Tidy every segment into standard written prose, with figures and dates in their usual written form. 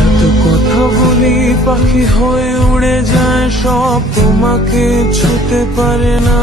এত কথা বলি পাখি হয়ে উড়ে যায় সব, তোমাকে ছুতে পারে না।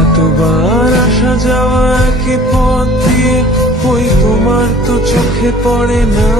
এতবার আসা যাওয়া একই পথ দিয়ে, কই তোমার তো চোখে পড়ে না।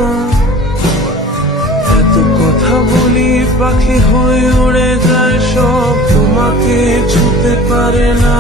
এত কথা বলি পাখি হয়ে উড়ে যায় সব, তোমাকে ছুতে পারে না।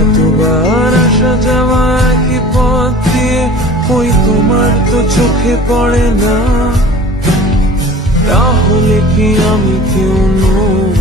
এতবার আসা যাওয়া একই পথ দিয়ে, কই তোমার তো চোখে পড়ে না। তাহলে কি আমি কেউ নই,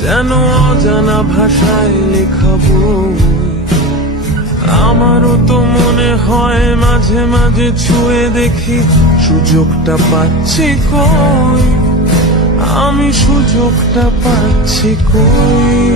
যেন অজানা ভাষায় লেখা বই? আমারও তো মনে হয় মাঝে মাঝে ছুঁয়ে দেখি, সুযোগটা পাচ্ছি কই, আমি সুযোগটা পাচ্ছি কই?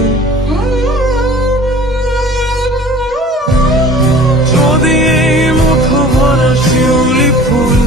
যদি এই মুঠো ভরা শিউলি ফুল,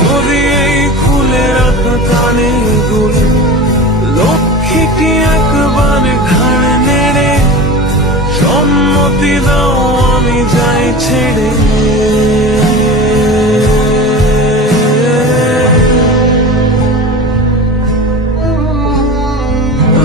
যদি এই ফুলে রাখা কানের দুল, লক্ষ্মীটি একবার ঘাড় নেড়ে সম্মতি দাও আমি যাই ছেড়ে।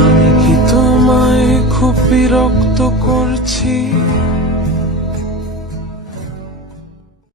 আমি কি তোমায় খুব বিরক্ত করছি?